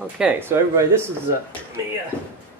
Okay, so everybody, this is let me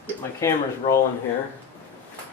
get my cameras rolling here.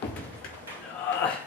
That's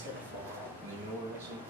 gonna fall off. And you know what else I'm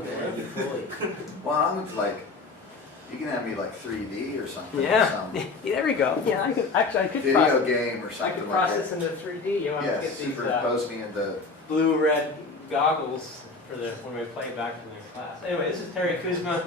gonna you fully. Well, I'm like, you can have me like 3D or something. Yeah, Some there we go. Yeah, I could video process, game or I something could like process that. into 3D. You want to Yeah, get these superimpose me into. blue-red goggles for when we play back from their class. Anyway, this is Terry Kuzma.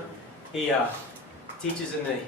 He teaches in the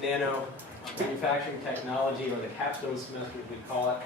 Nano Manufacturing Technology, or the Capstone semester, as we call it.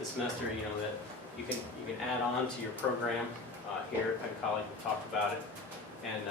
This semester, you know, that you can add on to your program here at Technolog. We talked about it, and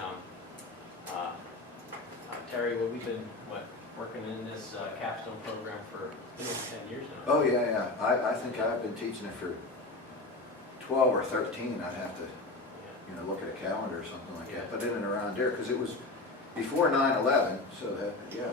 Terry, well, we've been working in this Capstone program for 10 years now. Oh yeah, yeah. I think I've been teaching it for 12 or 13. I'd have to, you know, look at a calendar or something like that. But in and around there, because it was before 9/11. So that, yeah.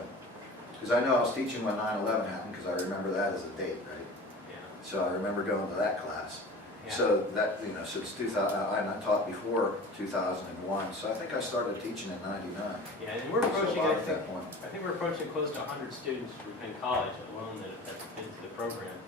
Because I know I was teaching when 9/11 happened, because I remember that as a date, right? Yeah. So I remember going to that class. Yeah. So that, you know, so it's 2000. I taught before 2001. So I think I started teaching in '99. Yeah, and we're So approaching, about I at think, that point. we're approaching close to 100 students in college alone that have been to the program.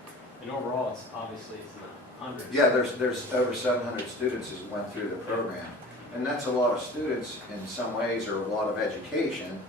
And overall, it's obviously it's in the hundreds. Yeah, there's over 700 students who went through the program. And that's a lot of students in some ways, or a lot of education,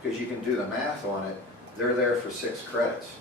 because you can do the math on it. They're there for 6 credits.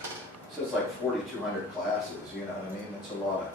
So it's like 4,200 classes, you know what I mean? It's a lot of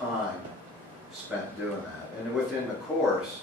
time spent doing that. And within the course,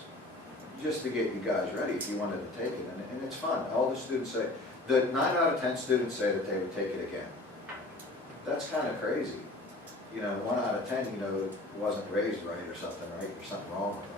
just to get you guys ready if you wanted to take it. And it's fun. All the students say, the 9 out of 10 students say that they would take it again. That's kind of crazy. You know, 1 out of 10, you know, wasn't raised right or something, right? There's something wrong with them.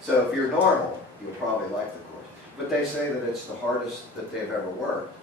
So if you're normal, you'll probably like the course. But they say that it's the hardest that they've ever worked,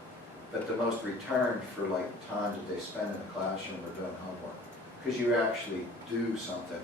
but the most return for like time that they spend in the classroom or doing homework. Because you actually do something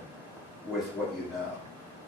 with what you know.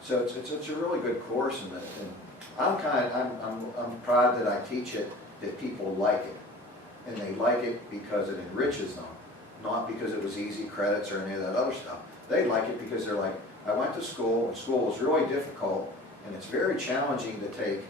So it's a really good course, and I'm proud that I teach it, that people like it. And they like it because it enriches them, not because it was easy credits or any of that other stuff. They like it because they're like, I went to school, and school was really difficult, and it's very challenging to take,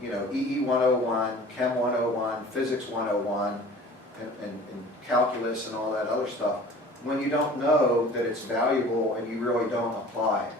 you know, EE 101, Chem 101, Physics 101, and calculus and all that other stuff, when you don't know that it's valuable and you really don't apply it.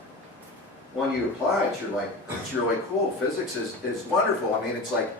When you apply it, you're like, it's really cool. Physics is wonderful. I mean, it's like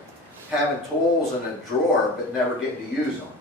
having tools in a drawer but never getting to use them.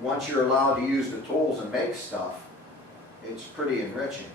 Once you're allowed to use the tools and make stuff, it's pretty enriching.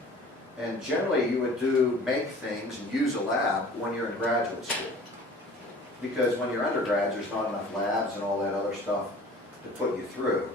And generally you would make things and use a lab when you're in graduate school. Because when you're undergrads, there's not enough labs and all that other stuff to put you through.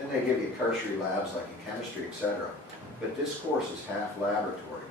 And they give you tertiary labs like in chemistry, etc. But this course is half laboratory.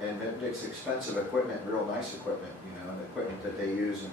And it's expensive equipment, real nice equipment, you know, and equipment that they use in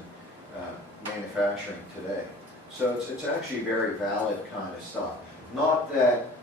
manufacturing today. So it's actually very valid kind of stuff. Not that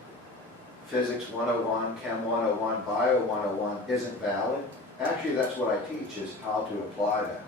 Physics 101, Chem 101, Bio 101 isn't valid. Actually, that's what I teach, is how to apply them.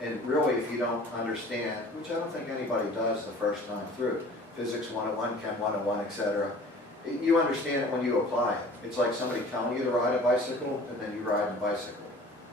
And really, if you don't understand, which I don't think anybody does the first time through, Physics 101, Chem 101, etc., you understand it when you apply it. It's like somebody telling you to ride a bicycle, and then you ride a bicycle.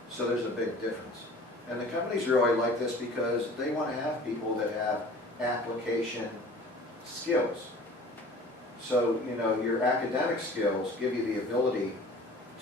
So there's a big difference. And the companies really like this because they want to have people that have application skills. So, you know, your academic skills give you the ability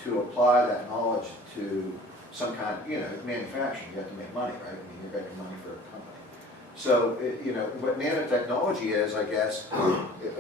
to apply that knowledge to some kind of, you know, manufacturing. You have to make money, right? I mean, you're making money for a company. So, you know, what nanotechnology is, I guess,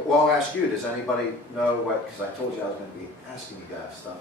well, I'll ask you, does anybody know what, because I told you I was going to be asking you guys stuff.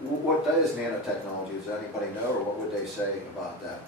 What is nanotechnology? Does anybody know, or what would they say about that?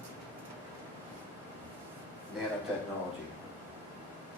Nanotechnology.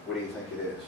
What do you think it is?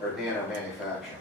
Or nano manufacturing.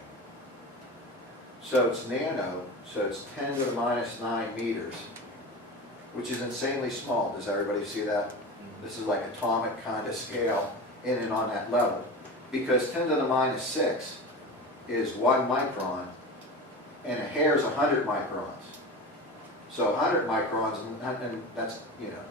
So it's nano, so it's 10 to the minus 9 meters, which is insanely small. Does everybody see that? This is like atomic kind of scale in and on that level. Because 10 to the minus 6 is 1 micron, and a hair is 100 microns. So 100 microns, and that's, you know,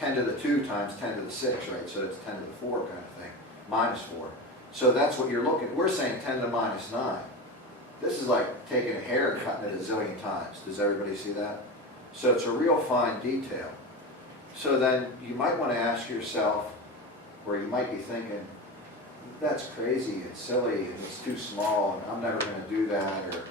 10 to the 2 times 10 to the 6, right? So it's 10 to the 4 kind of thing, minus 4. So that's what you're looking at. We're saying 10 to the minus 9. This is like taking a hair and cutting it a zillion times. Does everybody see that? So it's a real fine detail. So then you might want to ask yourself, or you might be thinking, that's crazy, it's silly, and it's too small, and I'm never going to do that, or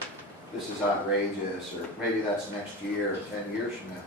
this is outrageous, or maybe that's next year or 10 years from now.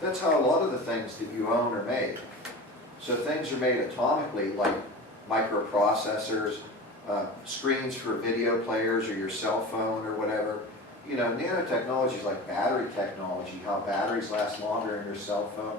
That's how a lot of the things that you own are made. So things are made atomically, like microprocessors, screens for video players or your cell phone or whatever. You know, nanotechnology is like battery technology, how batteries last longer in your cell phone.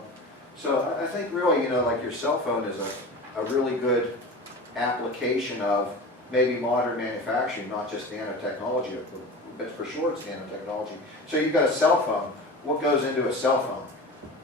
So I think really, you know, like your cell phone is a really good application of maybe modern manufacturing, not just nanotechnology, but for sure it's nanotechnology. So you've got a cell phone. What goes into a cell phone?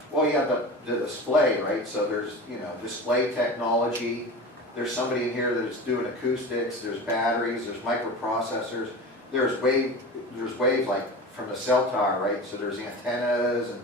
Well, you have the display, right? So there's, you know, display technology. There's somebody in here that is doing acoustics. There's batteries. There's microprocessors. There's waves like from the cell tower, right? So there's antennas. And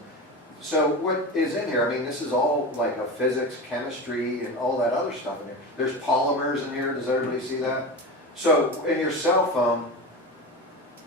so what is in here? I mean, this is all like a physics, chemistry, and all that other stuff in here. There's polymers in here. Does everybody see that? So in your cell phone,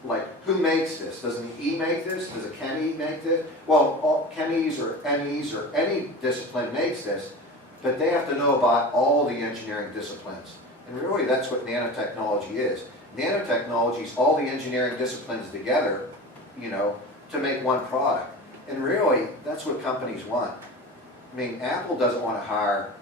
like, who makes this? Does an E make this? Does a chemi make this? Well, all chemis or MEs or any discipline makes this, but they have to know about all the engineering disciplines. And really, that's what nanotechnology is. Nanotechnology is all the engineering disciplines together, you know, to make one product. And really, that's what companies want. I mean, Apple doesn't want to hire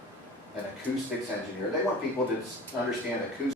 an acoustics engineer. They want people to understand acoustics